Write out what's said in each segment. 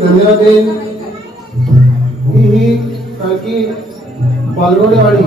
धन्यवाद देईन। ही काकी पालगोडेवाडी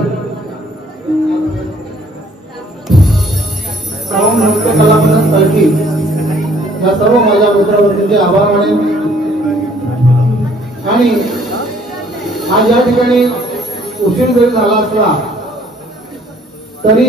साऊंड नृत्य कलामंडळ काकी या सर्व माझ्या मित्रांचे आभार मानेन। आणि आज या ठिकाणी उशीर जरी झाला असला तरी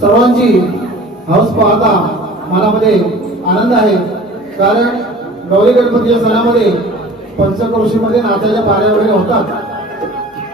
सर्वांची हौस पाहता मनामध्ये आनंद आहे। कारण गौरी गणपतीच्या सणामध्ये पंचक्रोशीमध्ये नाचाच्या पाऱ्या वगैरे होतात,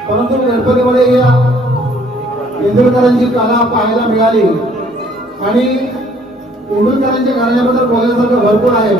परंतु गणपतीमध्ये या इंदुरकरांची कला पाहायला मिळाली आणि इंदुरकरांच्या गाण्याबद्दल बोलण्यासारखं भरपूर आहे।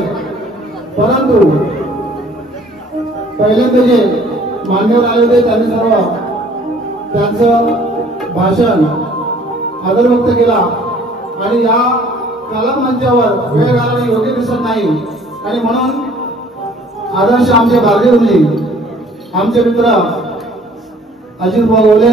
परंतु पहिल्यांदा जे मान्यवर आले होते त्यांनी सर्व त्यांचं भाषण आदर व्यक्त केला आणि या कला मंचावर वेळ घालवणे योग्य दिसत नाही आणि म्हणून आदर्श आमचे भारतीय आमचे मित्र अजित भाऊ ओले,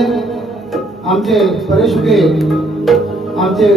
आमचे परेश हुके, आमचे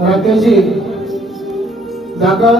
राकेशजी जाकर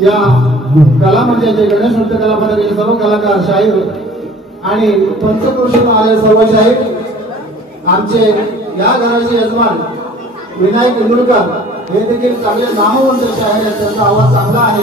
या कला मंचाचे गणेश नृत्य कला मंडळाचे सर्व कलाकार शाहीर आणि पंचक्रोशीतून आलेले सर्व शाहीर, आमचे या घराचे यजमान विनायक इंदुरकर हे देखील चांगले नामवंत शाहीर आहेत। त्यांचा आवाज चांगला आहे,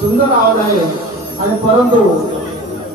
सुंदर आवाज आहे आणि परंतु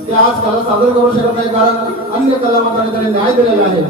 ते आज कला सादर करू शकत नाही कारण अन्य कलावंतांनी त्यांनी न्याय दिलेला आहे।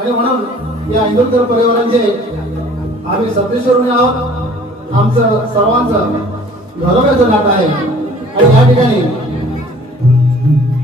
आणि म्हणून या इंदुरकर परिवारांचे आम्ही सदस्यऋणी आहोत। आमचं सर्वांचं घरोघरचं नातं आहे आणि या ठिकाणी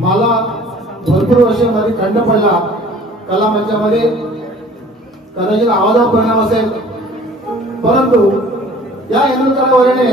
मला भरपूर वर्षांमध्ये खंड पडला कला मंचामध्ये, कदाचित आवाजावर परिणाम असेल, परंतु या इंदुरकरांवरने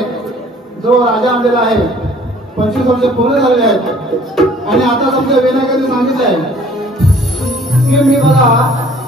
जो राजा आणलेला आहे 25 वर्ष पूर्ण झालेले आहेत आणि आता समजा विनायकांनी सांगितलं आहे की मी बघा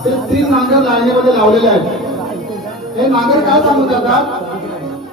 ते 3 नांगर लाईनीमध्ये लावलेले आहेत। हे नांगर काय सांगू जातात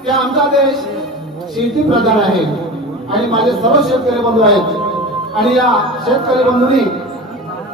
की आमचा देश शेती प्रधान आहे आणि माझे सर्व शेतकरी बंधू आहेत आणि या शेतकरी बंधूंनी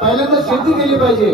पहिल्यांदा शेती केली पाहिजे।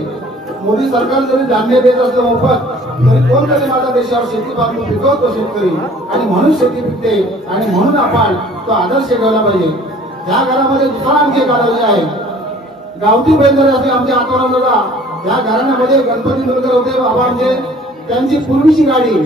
मोदी सरकार जरी धान्य देत असलं मोफत तरी कोण कधी माझ्या देशावर शेती बांधून पिकवतो शेतकरी आणि म्हणून शेती पिकते आणि म्हणून आपण तो आदर्श ठेवला पाहिजे। या घरामध्ये दुसरा आणखी एक आदर्श आहे, गावठी बैल जरी असले आमच्या आठवडा दादा या घराण्यामध्ये गणपती इंदुरकर होते बाबा आमचे, त्यांची पूर्वीची गाडी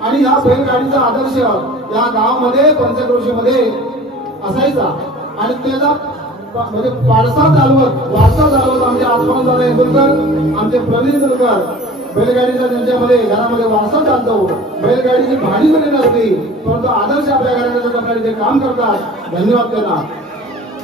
आणि या बैलगाडीचा आदर्श या गावामध्ये पंचक्रोशीमध्ये असायचा आणि त्याचा म्हणजे वारसा चालवत आमचे आत्मा दादा इंदुरकर, आमचे प्रवीण इंदुरकर बैलगाडीचा त्यांच्यामध्ये घरामध्ये वारसा चालतो। बैलगाडीची भाडी जरी नसली परंतु आदर्श आपल्या घराण्याचं करणारे जे काम करतात, धन्यवाद त्यांना।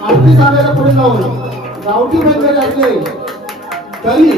आणखी सांगायला पुढे जाऊन गावठी बैलगाडी असले तरी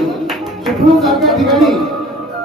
चिपळूण सारख्या ठिकाणी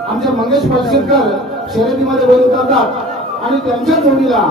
आमचे मंगेश पालशेरकर शर्यतीमध्ये बैल उतरतात आणि त्यांच्या जोडीला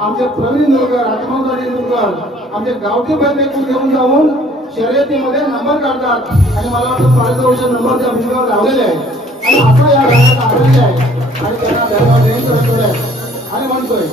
आमचे प्रवीण इंदुरकर, आत्मादारी इंदुरकर आमचे गावठी बैल देखील घेऊन जाऊन शर्यतीमध्ये नंबर काढतात आणि मला वाटतं 5 नंबर त्या भिंतीवर लावलेले आहे आणि असं या घरात आलेले आहे आणि त्यांना धन्यवाद देण्याचं आहे आणि म्हणतोय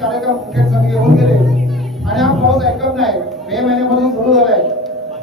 कार्यक्रम क्रिकेट संघ येऊन गेले आणि हा पाऊस ऐकत नाही। मे महिन्यापासून सुरू झालाय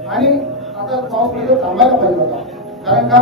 आणि आता पाऊस म्हणजे थांबायला पाहिजे होता कारण का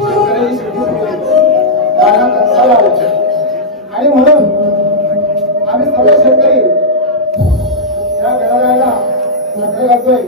शेतकरी शेती गाड्या कंसाला आल्या आणि म्हणून आम्ही सगळे शेतकरी या घराला नजर घालतोय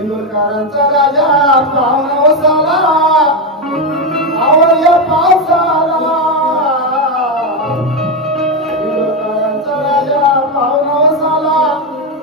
इंदुरकरांचा राजा पाहुणा वसाला आवडल्या पावसाला इंदुरकरांचा राजा पाहुणा वसाला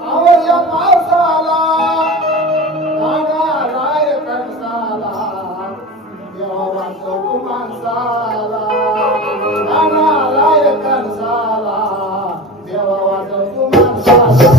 आवडल्या पावसाला राय कंसाला देवा वाचवतो माणसाला राय कंसाला देवा वाचवतो माणसाला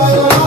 Bye.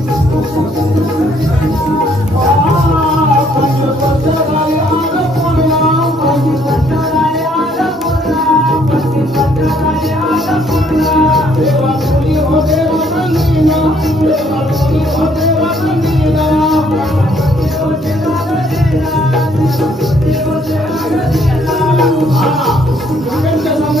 क्रिकेटचे संघ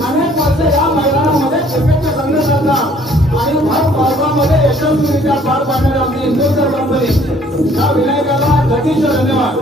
अनेक वर्ष या मैदानामध्ये क्रिकेटचे संघ चालतात आणि भारतामध्ये यशस्वीरित्या पार पाडणारी आमची इंदोरकर कंपनी या विनायकाला जगीचे धन्यवाद.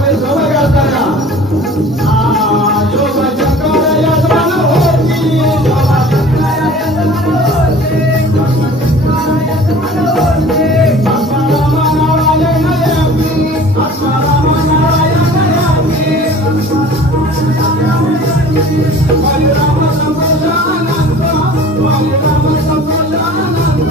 25 वर्ष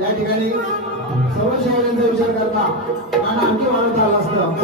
या ठिकाणी सर्व शेतकऱ्यांचा विचार करता आणि आणखी वाढवता आला असतं.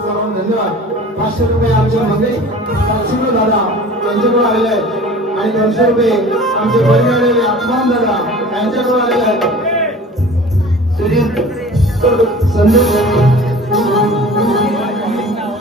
सर्वांना धन्यवाद. 500 रुपये आमच्या मंडळी लक्ष्मण दादा यांच्याकडे आलेले आहेत आणि 200 रुपये आमचे बहिणी आत्मान दादा यांच्याकडे आलेले आहेत.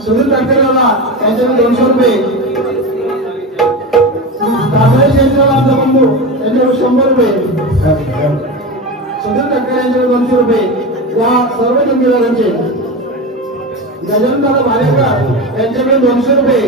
सुनील तटकरेवाला यांच्याकडे 200 रुपये. रामराज यांच्याकडे आमचा बंधू त्यांच्याकडे 100 रुपये. सुनील तटकरे यांच्याकडे 200 रुपये. या सर्व ठेकेदारांचे गजाननदादा भालेकर यांच्याकडे 200 रुपये.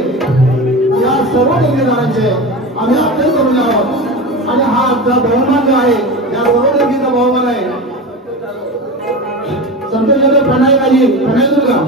या सर्व ठेकेदारांचे आम्ही अभ्यास करून आहोत आणि हा आमचा बहुमान जो आहे या सर्व ठेकीचा बहुमान आहे. संतोष प्रणय दुर्गा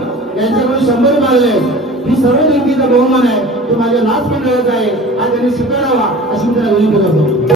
यांच्याकडे 100 रुपये आलेले आहेत. ही सर्व ठेकीचा बहुमान आहे. तो माझ्या नाच मंडळाचा आहे. हा त्यांनी स्वीकारावा अशी मी त्याला विनंती करतो.